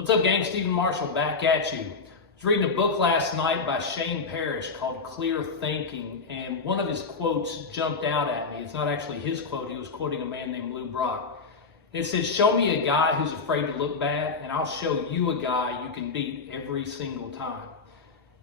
What's up, gang? Stephen Marshall back at you. I was reading a book last night by Shane Parrish called Clear Thinking, and one of his quotes jumped out at me. It's not actually his quote. He was quoting a man named Lou Brock. It says, "Show me a guy who's afraid to look bad, and I'll show you a guy you can beat every single time."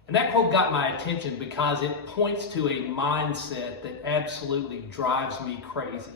And that quote got my attention because it points to a mindset that absolutely drives me crazy.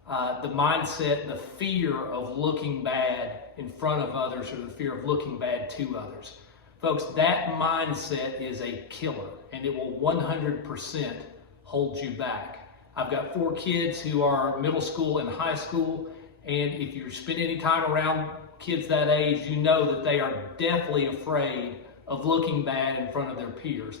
The mindset, the fear of looking bad in front of others, or the fear of looking bad to others. Folks, that mindset is a killer, and it will 100% hold you back. I've got 4 kids who are middle school and high school, and if you spend any time around kids that age, you know that they are deathly afraid of looking bad in front of their peers.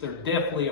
They're deathly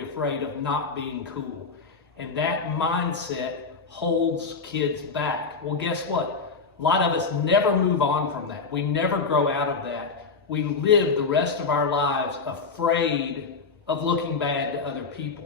afraid of not being cool. And that mindset holds kids back. Well, guess what? A lot of us never move on from that. We never grow out of that. We live the rest of our lives afraid of looking bad to other people.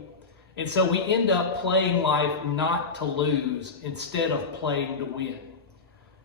And so we end up playing life not to lose instead of playing to win.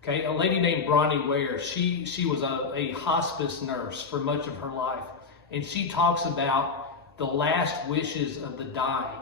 Okay, a lady named Bronnie Ware, she was a hospice nurse for much of her life. And she talks about the last wishes of the dying.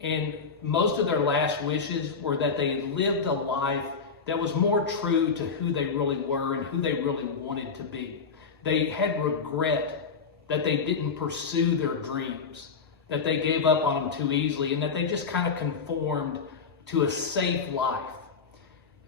And most of their last wishes were that they had lived a life that was more true to who they really were and who they really wanted to be. They had regret that they didn't pursue their dreams, that they gave up on them too easily, and that they just kind of conformed to a safe life.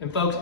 And folks,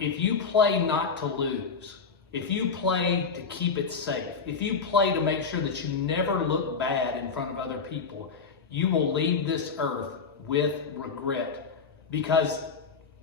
if you play not to lose, if you play to keep it safe, if you play to make sure that you never look bad in front of other people, you will leave this earth with regret, because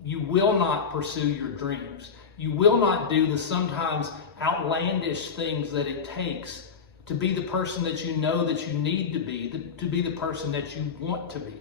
you will not pursue your dreams. You will not do the sometimes outlandish things that it takes to be the person that you know that you need to be the person that you want to be.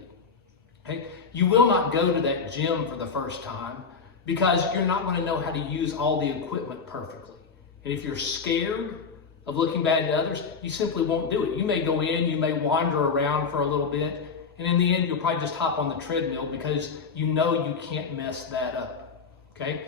Okay? You will not go to that gym for the first time because you're not going to know how to use all the equipment perfectly. And if you're scared of looking bad to others, you simply won't do it. You may go in, you may wander around for a little bit, and in the end, you'll probably just hop on the treadmill because you know you can't mess that up. Okay?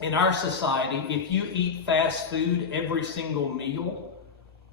In our society, if you eat fast food every single meal,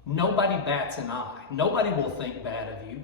nobody bats an eye. Nobody will think bad of you.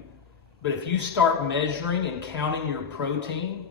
But if you start measuring and counting your protein,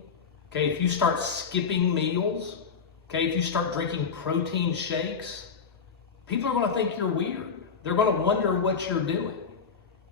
okay, if you start skipping meals, okay, if you start drinking protein shakes, people are going to think you're weird. They're going to wonder what you're doing.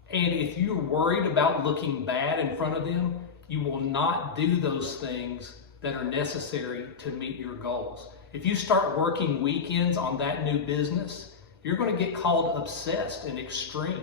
And if you're worried about looking bad in front of them, you will not do those things that are necessary to meet your goals. If you start working weekends on that new business, you're going to get called obsessed and extreme.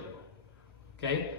Okay?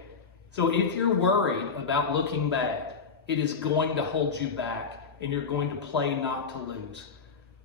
So if you're worried about looking bad, it is going to hold you back, and you're going to play not to lose.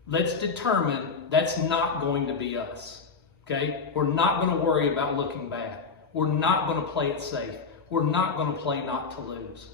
Let's determine that's not going to be us. Okay? We're not going to worry about looking bad. We're not going to play it safe. We're not going to play not to lose.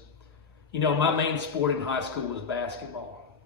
You know, my main sport in high school was basketball.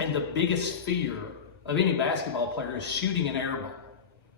And the biggest fear of any basketball player is shooting an air ball.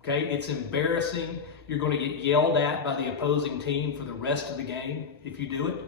Okay? It's embarrassing. You're going to get yelled at by the opposing team for the rest of the game if you do it.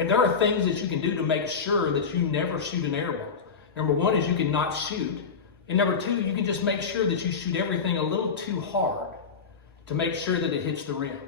And there are things that you can do to make sure that you never shoot an air ball. Number 1 is you can not shoot. And number 2, you can just make sure that you shoot everything a little too hard to make sure that it hits the rim.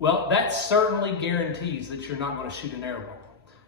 Well, that certainly guarantees that you're not going to shoot an air ball.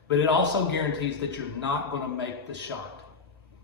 But it also guarantees that you're not going to make the shot.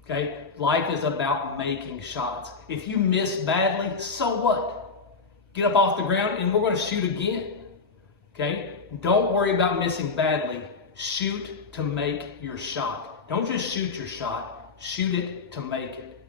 Okay? Life is about making shots. If you miss badly, so what? Get up off the ground and we're going to shoot again. Okay? Don't worry about missing badly. Shoot to make your shot. Don't just shoot your shot. Shoot it to make it.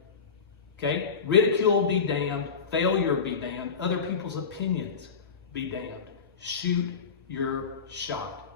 Okay? Ridicule be damned. Failure be damned. Other people's opinions be damned. Shoot your shot.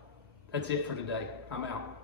That's it for today. I'm out.